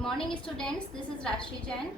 morning students, this is Rashmi Jain.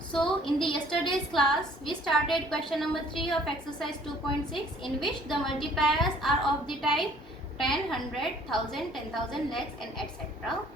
So in the yesterday's class we started question number 3 of exercise 2.6 in which the multipliers are of the type 10, 100, 1000, 10,000, lakhs and etc.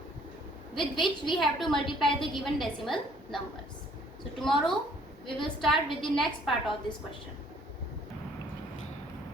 with which we have to multiply the given decimal numbers. So tomorrow we will start with the next part of this question.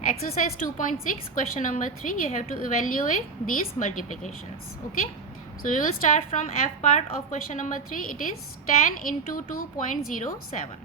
Exercise 2.6 question number 3, you have to evaluate these multiplications. Okay. So we will start from F part of question number 3. It is 10 into 2.07.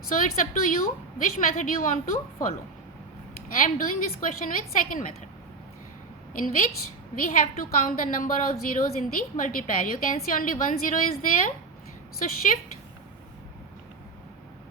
So it's up to you which method you want to follow. I am doing this question with second method, in which we have to count the number of zeros in the multiplier. You can see only one zero is there. So shift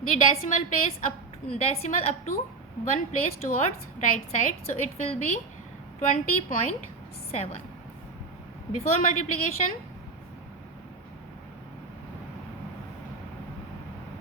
the decimal up to one place towards right side. So it will be 20.7. Before multiplication,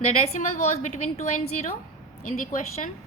the decimal was between 2 and 0 in the question,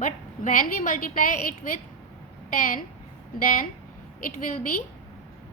but when we multiply it with 10, then it will be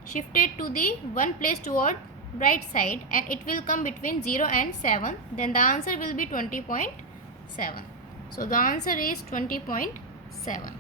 shifted to the one place toward right side and it will come between 0 and 7. Then the answer will be 20.7. So the answer is 20.7.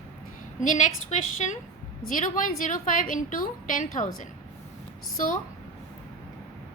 In the next question, 0.05 into 10,000. So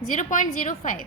0.05,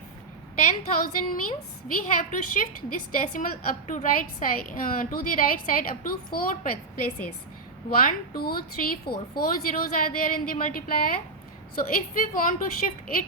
10,000 means we have to shift this decimal up to right side to the right side up to 4 places. 1, 2, 3, 4. 4 zeros are there in the multiplier. So if we want to shift it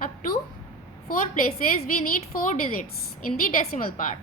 up to 4 places, we need 4 digits in the decimal part.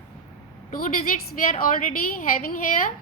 2 digits we are already having here.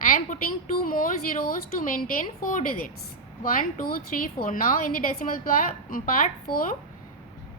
I am putting 2 more zeros to maintain 4 digits. 1, 2, 3, 4. Now in the decimal part 4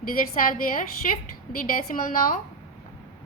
digits are there. Shift the decimal now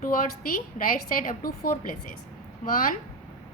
towards the right side up to 4 places. 1,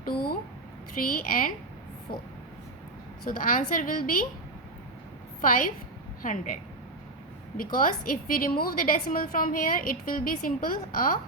2, 3 and 4. So the answer will be 500. Because if we remove the decimal from here, it will be simple a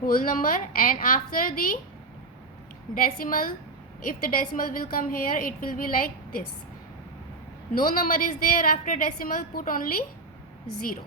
whole number, and after the decimal, if the decimal will come here, it will be like this. No number is there after decimal, put only 0.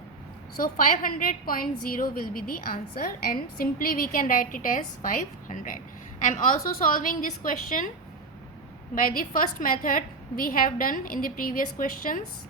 So 500.0 will be the answer, and simply we can write it as 500. I am also solving this question by the first method we have done in the previous questions.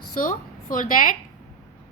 So for that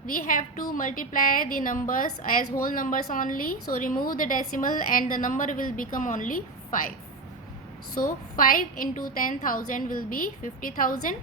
we have to multiply the numbers as whole numbers only. So remove the decimal and the number will become only 5. So 5 into 10,000 will be 50,000.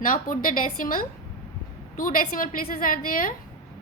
Now put the decimal. 2 decimal places are there,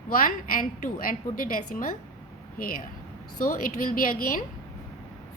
1 and 2, and put the decimal here. So it will be again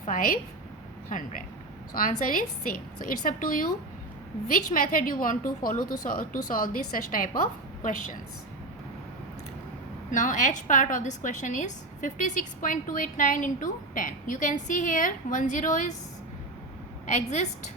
500. So answer is same. So it's up to you which method you want to follow to solve this such type of questions. Now H part of this question is 56.289 into 10. You can see here 1 0 is exist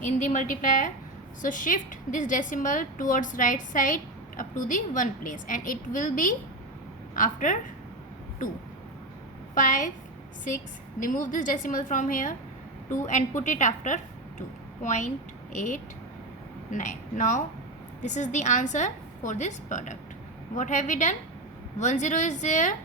in the multiplier. So shift this decimal towards right side up to the one place and it will be after 2. 5, 6, remove this decimal from here, 2 and put it after 2. 0.89. Now this is the answer for this product. What have we done? 1 0 is there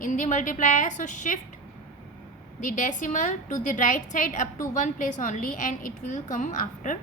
in the multiplier, so shift the decimal to the right side up to one place only and it will come after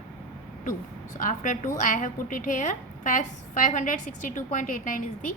2. So after 2 I have put it here. 562.89 is the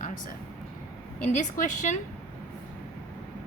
answer. In this question,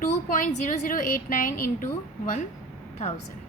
2.0089 into 1000.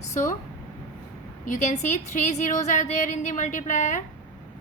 So you can see 3 zeros are there in the multiplier.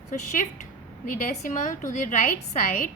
So shift the decimal to the right side.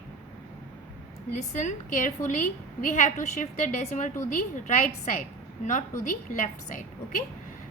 Listen carefully, we have to shift the decimal to the right side, not to the left side. Okay,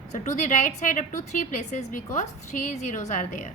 so to the right side up to 3 places because 3 zeros are there.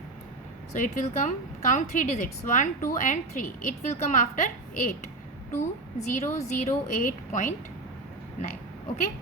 So it will come, count 3 digits, 1, 2 and 3. It will come after 8. 2008.9. Okay,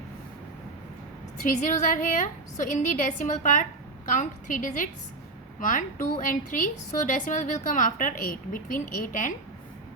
3 zeros are here. So in the decimal part, count 3 digits, 1, 2 and 3. So decimal will come after 8, between 8 and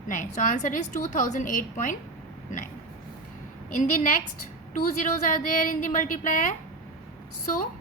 9. So answer is 2008.9. In the next, 2 zeros are there in the multiplier. So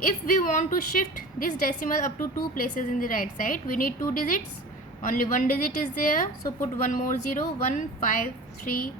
If we want to shift this decimal up to 2 places in the right side, we need 2 digits. Only one digit is there, so put one more 0. 1, 5, 3,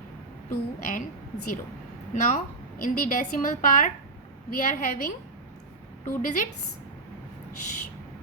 2 and 0. Now in the decimal part we are having 2 digits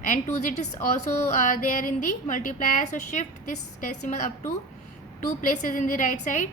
and 2 digits also are there in the multiplier, so shift this decimal up to 2 places in the right side,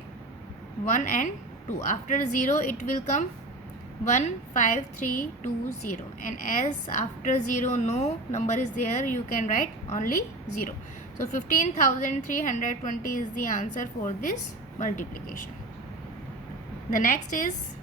1 and 2. After 0 it will come 1, 5, 3, 2, 0, and as after 0 no number is there, you can write only 0. So 15,320 is the answer for this multiplication. The next is,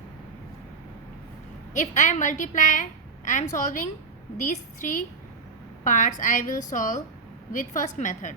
if I multiply, I am solving these 3 parts, I will solve with first method.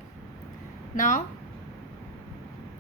Now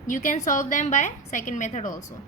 you can solve them by second method also.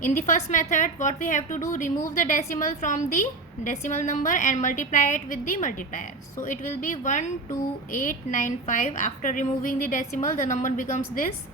In the first method, what we have to do, remove the decimal from the decimal number and multiply it with the multiplier. So it will be 12895. After removing the decimal, the number becomes this,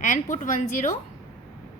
and put 10,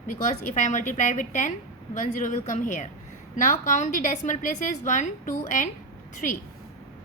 because if I multiply with 10, 10 will come here. Now count the decimal places 1, 2 and 3.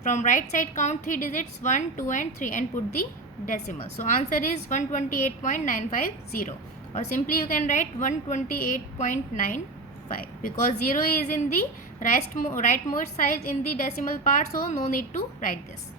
From right side count 3 digits 1, 2 and 3 and put the decimal. So answer is 128.950, or simply you can write 128.95, because 0 is in the rightmost side in the decimal part, so no need to write this.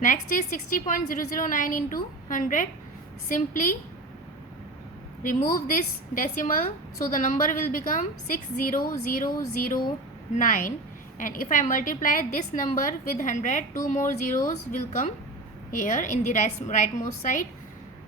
Next is 60.009 into 100. Simply remove this decimal, so the number will become 60009, and if I multiply this number with 100, 2 more zeros will come here in the rightmost side.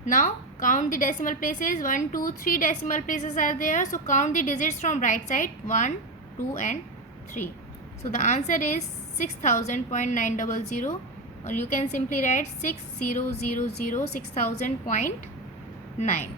Now count the decimal places, 1, 2, 3 decimal places are there, so count the digits from right side, 1, 2 and 3. So the answer is 6000.900, or you can simply write 6000.9.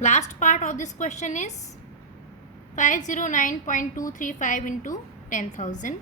Last part of this question is 509.235 into 10,000.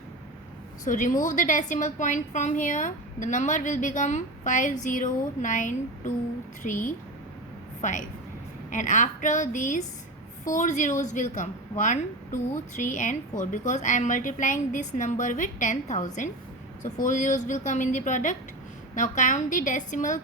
So remove the decimal point from here, the number will become 509,235, and after these 4 zeros will come, 1, 2, 3 and 4, because I am multiplying this number with 10,000, so 4 zeros will come in the product. Now count the decimal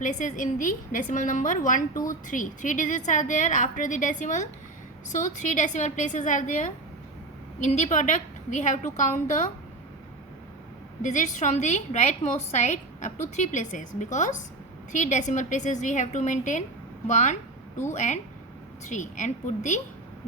places in the decimal number, 1, 2, 3. 3 digits are there after the decimal, so 3 decimal places are there. In the product we have to count the digits from the rightmost side up to 3 places, because 3 decimal places we have to maintain, 1, 2 and 3, and put the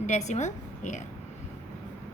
decimal here.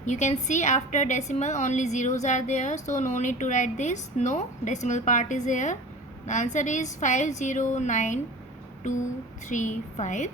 You can see after decimal only zeros are there, so no need to write this, no decimal part is here. The answer is 509,235.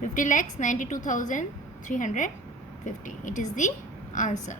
50 lakhs 92,350. It is the answer.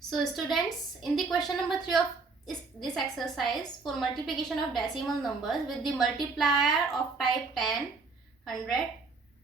So students, in the question number 3 of this exercise, for multiplication of decimal numbers with the multiplier of type 10, 100,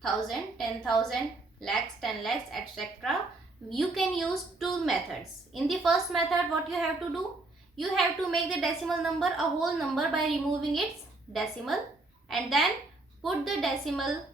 1000, 10,000, lakhs, 10 lakhs, etc., you can use 2 methods. In the first method, what you have to do? You have to make the decimal number a whole number by removing its decimal, and then put the decimal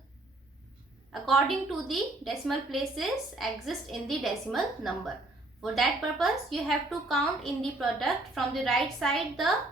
according to the decimal places exist in the decimal number. For that purpose, you have to count in the product from the right side the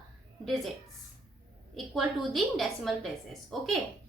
digits equal to the decimal places. Okay.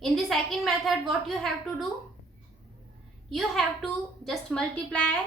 In the second method, what you have to do? You have to just multiply,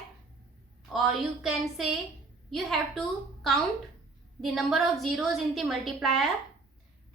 or you can say you have to count the number of zeros in the multiplier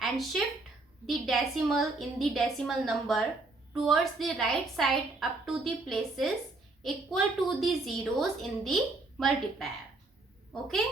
and shift the decimal in the decimal number towards the right side up to the places equal to the zeros in the multiplier. Okay.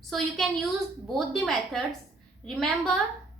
So you can use both the methods. Remember,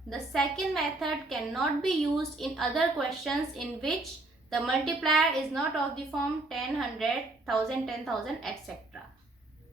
the second method cannot be used in other questions in which the multiplier is not of the form 10, 100, 1000, 10,000, etc.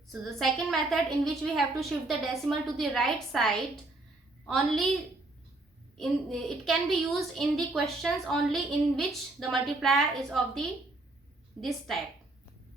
So the second method, in which we have to shift the decimal to the right side, only it can be used in the questions only in which the multiplier is of this type,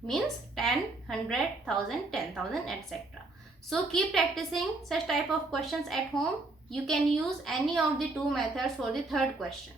means 10, 100, 1000, 10,000, etc. So keep practicing such type of questions at home. You can use any of the two methods for the third question.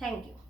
Thank you.